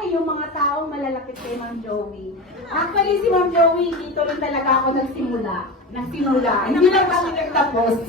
marami yung mga taong malalapit kay Ma'am Joey. Actually, si Ma'am Joey, dito rin talaga ako nagsimula. Hindi lang kami nagtapos.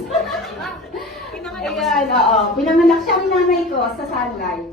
Ayan, oo. Pinanganak siya ang nanay ko sa Sunlight.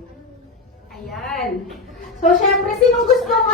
Ayan. So, syempre, sinong gustong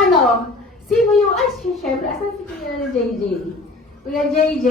sino yung, syempre, asan si Kuya JJ? Kuya JJ,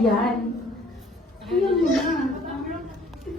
ayan. Ayan na.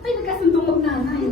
Ay, nagkasundong mag-nanay.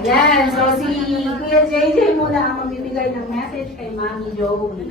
Ayan, so si Kuya JJ muna ang magbibigay ng message kay Mami Joey.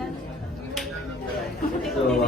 So,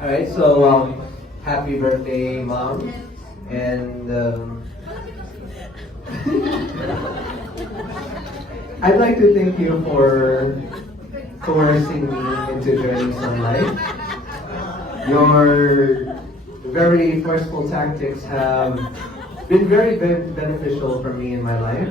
alright, so, happy birthday, Mom. And, I'd like to thank you for coercing me into joining Sunlight. Your very forceful tactics have been very beneficial for me in my life.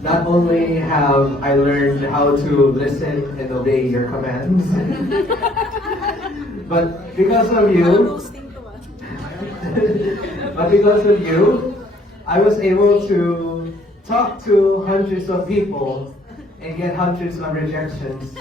Not only have I learned how to listen and obey your commands, but because of you, I was able to talk to hundreds of people and get hundreds of rejections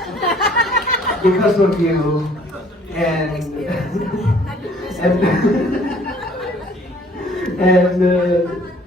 because of you and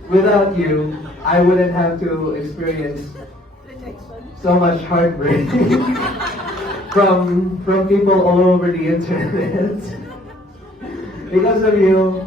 without you, I wouldn't have to experience so much heartbreak from people all over the internet. Because of you,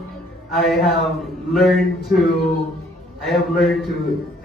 I have learned to, I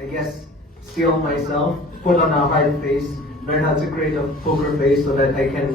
guess, steel myself, put on a hard face, learn how to create a poker face so that I can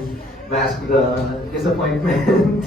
mask the disappointment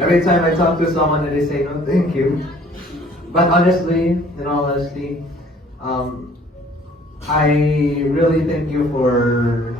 every time I talk to someone and they say no thank you. But honestly, in all honesty, I really thank you for,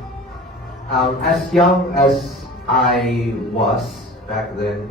as young as I was back then,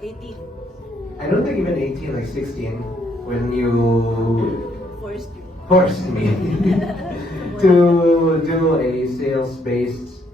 18. I don't think even 18, like 16, when you Forced you. forced me to do a sales-based,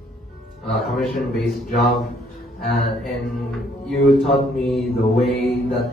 commission-based job, and you taught me the way that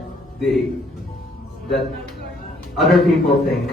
other people think,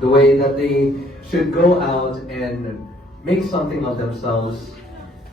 the way that they should go out and make something of themselves,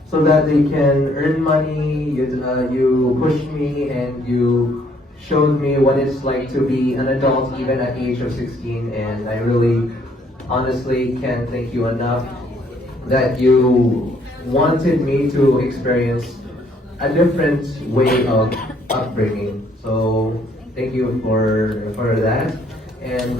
so that they can earn money. You pushed me and you showed me what it's like to be an adult even at the age of 16, and I really honestly can't thank you enough that you wanted me to experience a different way of upbringing. So thank you for that, and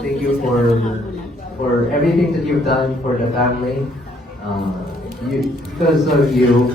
thank you for everything that you've done for the family. Because of you,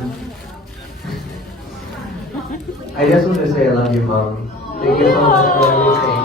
I just want to say I love you, Mom. Thank you so much for everything.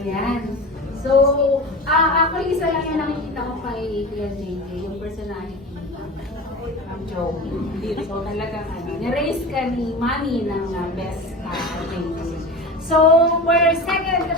Ayan. So, actually, isa lang yung nakikita ko kay Kuya JJ, yung personality ni Ma'am Joey. So, talagang ni-raise ka ni Mami ng best JJ. So, for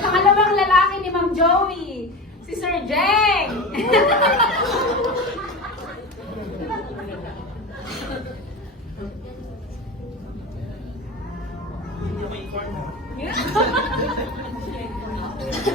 pangalawang lalaki ni Ma'am Joey, si Sir Jeng!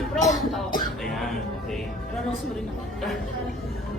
Pronto. Ayan, okay. Pronounce mo rin ako.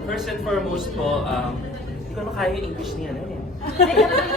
First and foremost po, hindi ko makaya yung English niya. Ano yan?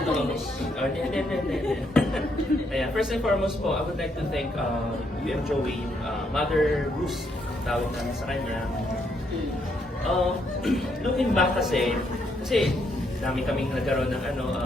English. Hindi. Ayan, first and foremost po, I would like to thank UM Joey, Mother Bruce, tawag namin sa kanya. Looking back kasi dami kaming nagkaroon ng mga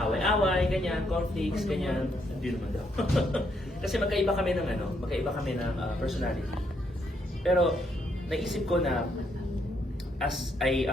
away-away, ganyan, conflicts, ganyan. Hindi naman daw. Kasi magkaiba kami ng personality. Pero naisip ko na as I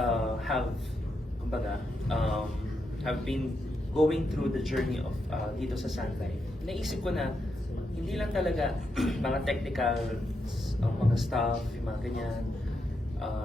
have been going through the journey of dito sa Sunlight, naisip ko na hindi lang talaga mga technical mga staff, yung mga ganyan,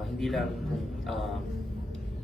hindi lang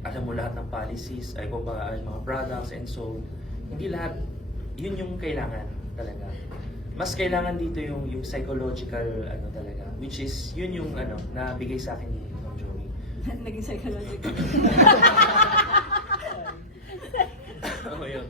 alam mo lahat ng policies, ay kung ba mga products, and so hindi lahat yun yung kailangan talaga. Mas kailangan dito yung psychological talaga, which is yun yung nabigay sa akin ni Ma'am Joey. Naging psychological. Yun.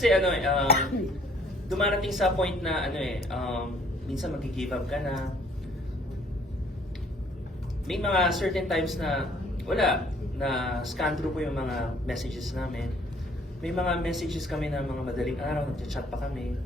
Kasi ano dumarating sa point na minsan mag-give up ka na. May mga certain times na wala, na scan through po yung mga messages namin. May mga messages kami na mga madaling araw, nag-chat pa kami.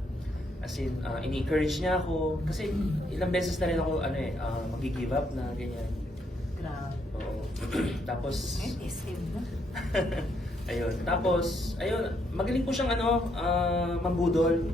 As in, ini-encourage niya ako. Kasi ilang beses na rin ako, mag-give up na, ganyan. Grabe. Oo. Tapos, SM na. ayun. Tapos, magaling po siyang mambudol.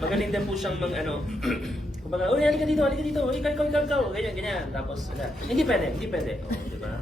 Magaling din po siyang kumbaga, uy, halika dito, uy, ikaw, ganyan. Tapos, hindi pwede. Oo, di ba?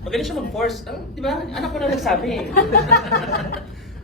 Magaling siya mag-force. Di ba? Anak ko na nagsabi.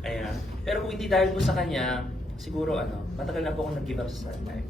Ayan. Pero kung hindi dahil po sa kanya, siguro, matagal na po akong nag-give up sa Sunlife.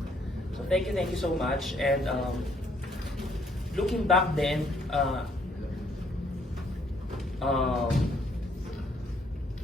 So, thank you so much. And, looking back then,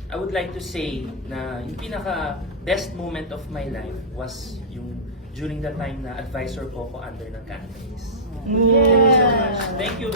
I would like to say na yung pinaka best moment of my life was yung during the time na advisor po ako under ng Cantonese. Thank you so much. Thank you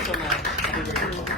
so much. Happy birthday po.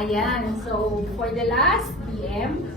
Ayan, so for the last PM,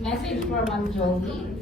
message from Ma'am Joey.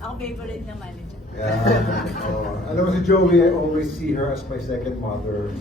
Ako favorite na manager. Yeah. Alam mo si Joey, I always see her as my second mother.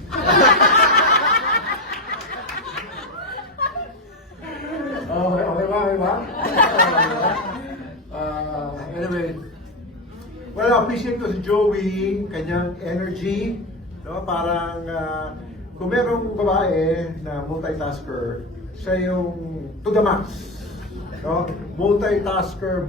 Okay ba? Anyway, well, appreciate ko si Joey, kanyang energy, no? Parang kung merong babae na multitasker, siya yung to the max. No? Multitasker,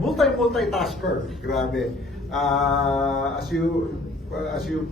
grabe. As you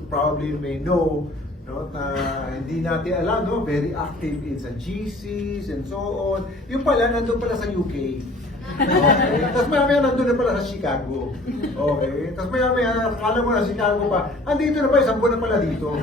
probably may know, no, na hindi natin alam, no, very active in sa GCs and so on. Yung pala, nandun pala sa UK. Okay. Tapos maya nandun na pala sa Chicago. Okay. Tapos maya akala mo na Chicago pa. Andito na pa, isang buwan na pala dito.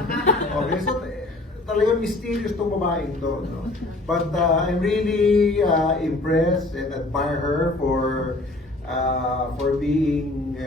Okay. So, talagang mysterious tong babaeng to, no? But I'm really impressed and admire her for being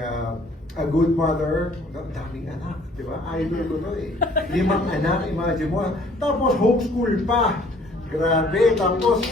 a good mother. Daming anak, di ba? Idol ko to eh. 5 anak, imagine mo. Tapos homeschool pa. Grabe. Tapos,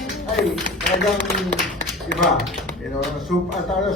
talagang, di ba? You know,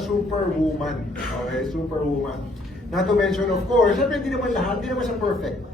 superwoman. Okay, superwoman. Not to mention, of course, siyempre hindi naman siya perfect.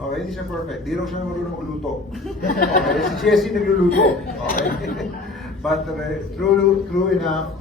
Okay, hindi siya perfect. Di raw siya marunong magluto. Okay, si Jessie nagluluto. Okay. But true enough,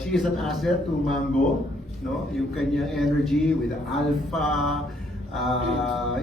she is an asset to Mango, no? Yung kanyang energy with the alpha,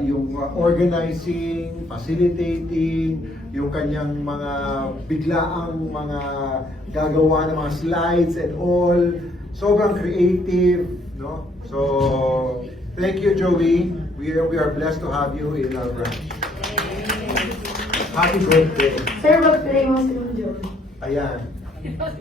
yung organizing, facilitating, yung kanyang mga biglaang mga gagawa ng mga slides and all. Sobrang creative, no? So, thank you, Joey. We are blessed to have you in our branch. Happy birthday. Sir, mag-pray mo si Ma'am Joey. Ayan.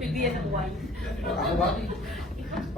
Bibigyan ng wine. Ako ba?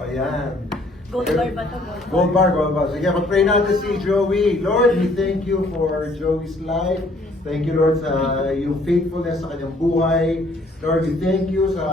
Ayan. Gold bar ba ito? Gold bar. Sige, mag-pray natin si Joey. Lord, we thank you for Joey's life. Thank you, Lord, sa yung faithfulness sa kanyang buhay. Lord, we thank you sa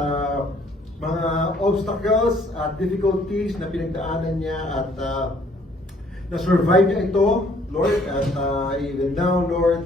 mga obstacles at difficulties na pinagdaanan niya at na-survive niya ito, Lord. At even now, Lord,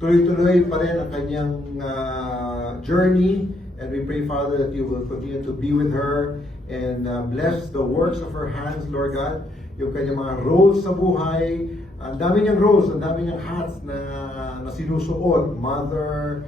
tuloy-tuloy pa rin ang kanyang journey. And we pray, Father, that you will continue to be with her and bless the works of her hands, Lord God. Yung kanyang mga roles sa buhay. Ang dami niyang roles, ang dami niyang hats na sinusuot. Mother,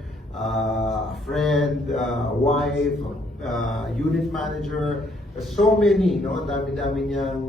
friend, wife, unit manager. So many, no? Dami-dami niyang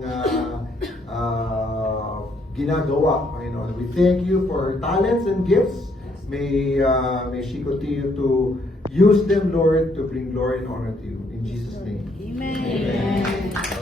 ginagawa. You know, we thank you for her talents and gifts. May she continue to use them, Lord, to bring glory and honor to you. In Jesus' name. Amen. Amen.